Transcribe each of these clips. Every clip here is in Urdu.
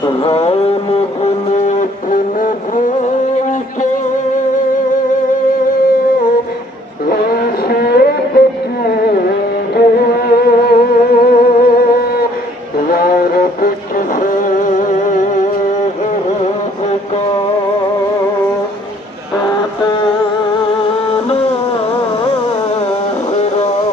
جوان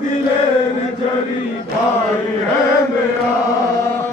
دلیر جری بھائی نہیں ہے میرا،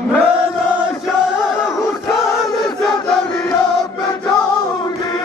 میرا شہر حسین سے دریا پہ جاؤں گی،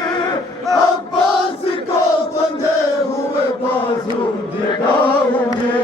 عباس کو بندھے ہوئے بازو دکھاؤں گی،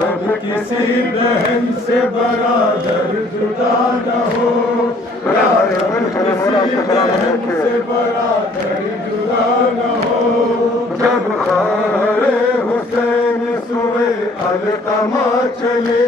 رب کسی بہن سے برادر جدا نہ ہو، رب کسی بہن سے برادر جدا نہ ہو، جب خار حسین سوئے القمہ چلے،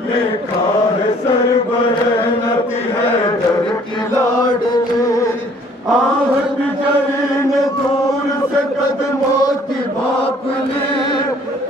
لکھا ہے سربرہنت حیدر کی لاڈلی، آہت جری نے دور سے قدموں کی بھاپ لی،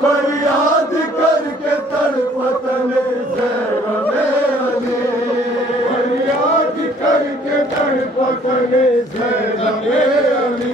فریاد کر کے تڑپتن زینب علی، فریاد کر کے تڑپتن زینب علی،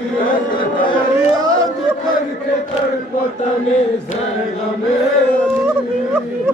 فریاد کر کے تڑپتن زینب علی،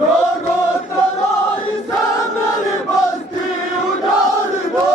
لوگوں ترائی سے میری بستی اجاڑ دو،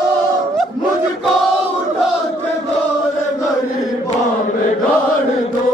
مجھ کو اٹھا کے گورے غریباں میں گاڑ دو،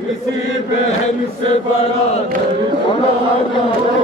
کسی بہن سے برادر جدا نہ ہو،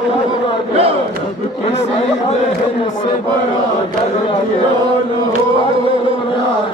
رب کسی بہن سے برادر جدا نہ ہو،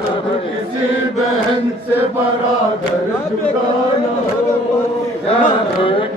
رب کسی بہن سے برادر جدا نہ ہو،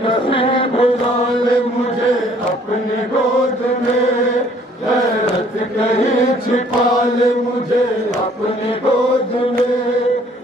نصیب ڈال مجھے اپنی گود میں، غیرت کہیں چھپا لے مجھے اپنی گود میں،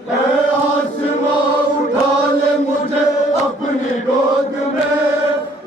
اے آسماں اٹھا لے مجھے اپنی گود میں،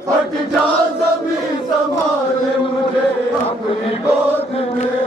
پھٹ جا زمین سنبھالے مجھے اپنی گود میں،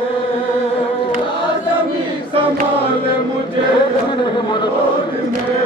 زمین سنبھالے مجھے اپنی گود میں،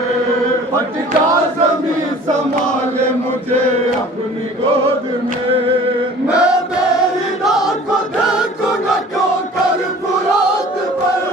پھٹ جا زمین سنبھالے مجھے اپنی گود میں، میں میری ناک کو دیکھوں گا کیوں کر فرات پر،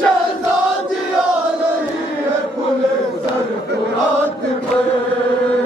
شہزادی آ رہی ہے کھلے سر فرات پر،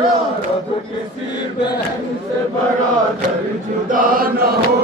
یا رب کسی بہن سے برادر جدا نہ ہو،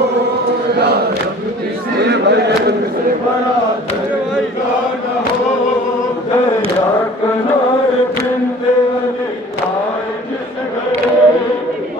یا رب کسی بہن سے برادر جدا نہ ہو، دریا کنار بنت علی آئے جس گھر،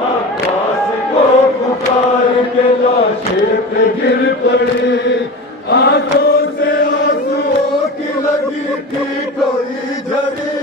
عباس کو پکار کے لاشیں پہ گر پڑی، آنکھوں سے آنسوؤں کی لگی تھی کوئی جھڑی،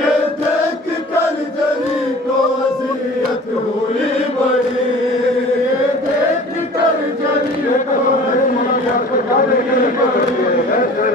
یہ دیکھ کر جری کو اذیت ہوئی بڑی، یہ دیکھ کر جری کو اذیت ہوئی بڑی،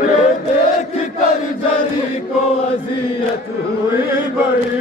یہ دیکھ کر جری کو اذیت ہوئی بڑی،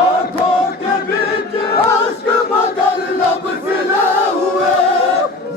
آنکھوں کے بیچ اشک مگر لب سلے ہوئے،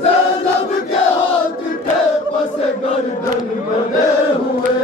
زینب کے ہاتھ تھے پس گردن بندھے ہوئے،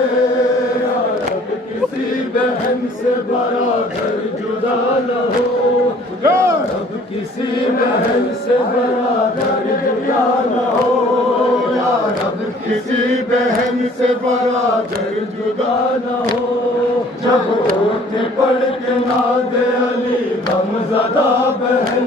یا رب کسی بہن سے برادر جدا نہ ہو، یا رب کسی بہن سے برادر جدا نہ ہو، یا رب کسی بہن سے برادر جدا نہ ہو، جب اٹھ پڑھ کے ناد علی غم زدہ بہن،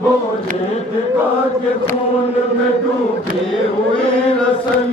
بوجھے دکھا کے خون میں ڈوبی ہوئی رسن،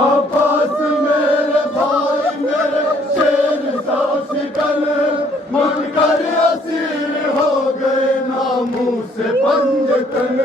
عباس میرے بھائی میرے شیر سا سکن، من کر اسیر ہو گئے ناموس پنجتن،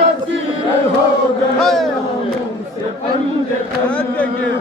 اسیر ہو گئے ناموس پنجتن،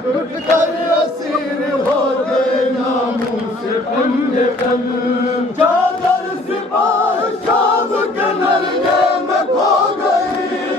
اٹھ کر اسیر ہو گئے ناموس پنجتن، چادر سپاہ شام کے نرگے میں کھو گئی،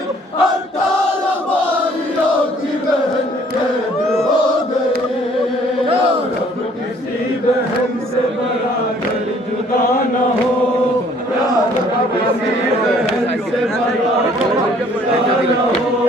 18 بھائیوں کی بہن قید ہو گئی، یا رب کسی بہن سے برادر جدا نہ ہو، یا رب کسی بہن سے برادر جدا نہ ہو،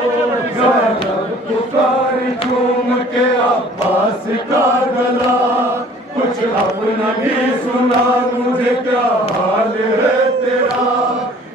یا رب پکاری چوم کے عباس کا گلا، کچھ اپنا بھی سنا مجھے کیا حال ہے تیرا،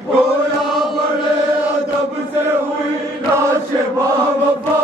گویا بڑے ادب سے ہوئی لاش باوفا،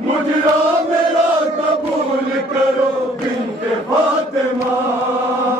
مجرا میرا قبول کرو بنت فاطمہ،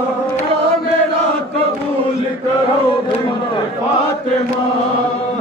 مجرا میرا قبول کرو بنت فاطمہ،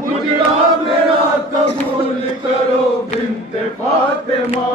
مجرا میرا قبول کرو بنت فاطمہ،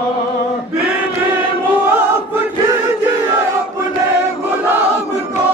بیوی معاف کیجیے اپنے غلام کو،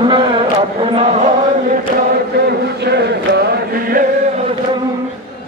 میں اپنا حال کیا کہوں شہزادیے اعظم،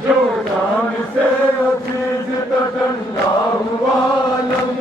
جو جان سے عزیز کا ٹھنڈا ہوا عالم،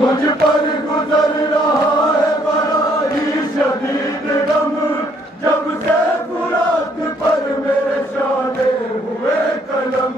مجھ پر گزر رہا ہے بڑا ہی شدید غم، جب سے فرات پر میرے شانے ہوئے قلم،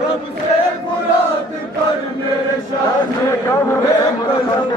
جب سے فرات پر میرے شانے ہوئے قلم،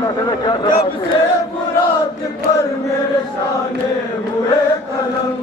جب سے فرات پر میرے شانے ہوئے قلم،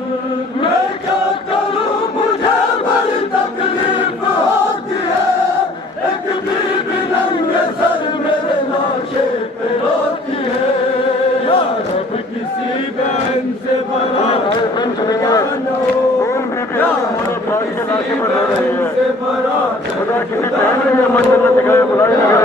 میں کیا کروں مجھے بڑی تکلیف ہوتی ہے، ایک بیوی ننگے سر میرے ناشے پہ روتی ہے، یا رب کسی بہن سے برات جدا نہ ہو، یا رب کسی بہن سے برات جدا نہ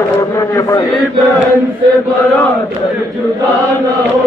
ہو، کسی بہن سے برات جدا نہ ہو،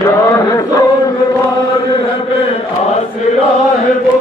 یار سوگوار ہے بے آسرا ہے وہ،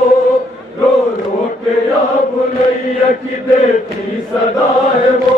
رو رو کے یا بنیا کی دیتی صدا ہے وہ،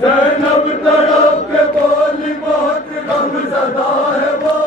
زینب تڑپ کے بولی بہت غم زدہ ہے وہ،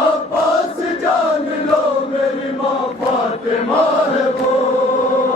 عباس جان لو میری ماں فاطمہ ہے وہ،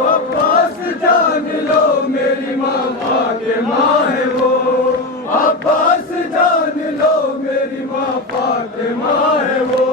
عباس جان لو میری ماں فاطمہ ہے وہ، عباس جان لو میری ماں فاطمہ ہے وہ،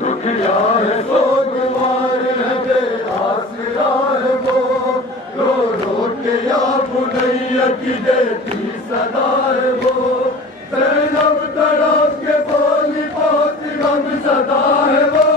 دکھیا ہے سوگوار ہے بے آسرا ہے وہ، رو رو کے یا بنیا کی دیتی صدا ہے وہ، زینب تڑپ کے بولی بہت غم زدہ ہے وہ،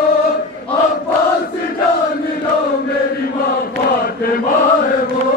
عباس جان لو میری ماں فاطمہ ہے وہ،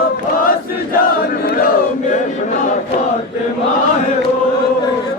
عباس جان لو میری ماں فاطمہ ہے وہ،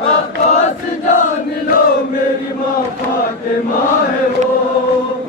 عباس جان لو میری ماں فاطمہ ہے وہ،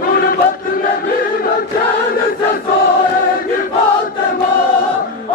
غربت میں بھی نہ چین سے سوئے گی فاطمہ،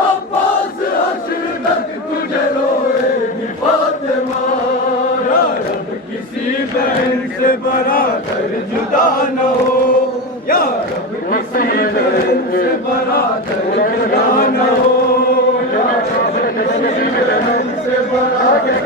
عباس حشر تک تجھے روئے گی فاطمہ، یا رب کسی بہن سے برادر جدا نہ ہو، یا رب کسی بہن سے برادر جدا نہ ہو، یا رب کسی بہن سے برادر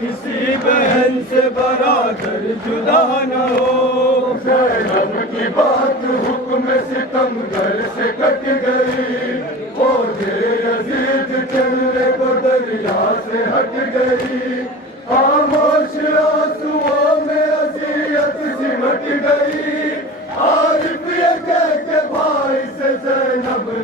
کسی بہن سے برادر جدا نہ ہو، زینب کی بات حکم ستم گھر سے کٹ گئی، فوجے یزید چلنے کو دریا سے ہٹ گئی، خاموش آنسوؤں میں اذیت سمٹ گئی، عارف یہ کہہ کے بھائی سے زینب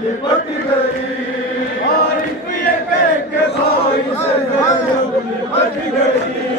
لپٹ گئی، عارف یہ کہہ کے بھائی سے زینب لپٹ گئی،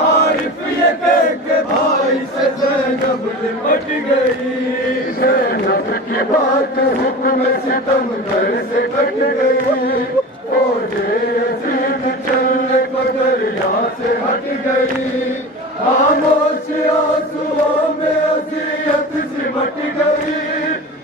عارف یہ کہہ کے بھائی سے زینب لپٹ گئی، زینب کی بات حکم ستم گھر سے کٹ گئی، فوجے یزید چلنے کو دریا سے ہٹ گئی، خاموش آنسوؤں میں اذیت سمٹ گئی،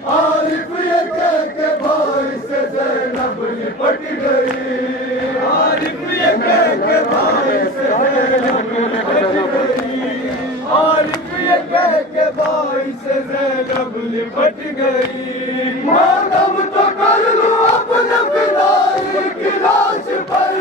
عارف یہ کہہ کے بھائی سے زینب لپٹ گئی، عارف یہ کہہ کے بھائی سے زینب لپٹ گئی، عارف یہ کہہ کے بھائی سے زینب لپٹ گئی، ماتم تو کر لوں اپنے فدائی کی لاش پر،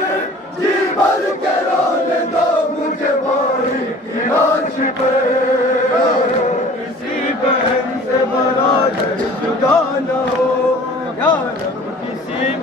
جی بھر کے رونے دو مجھے بھائی کی لاش پر، کسی بہن سے برادر جدا نہ ہو، یا رب کسی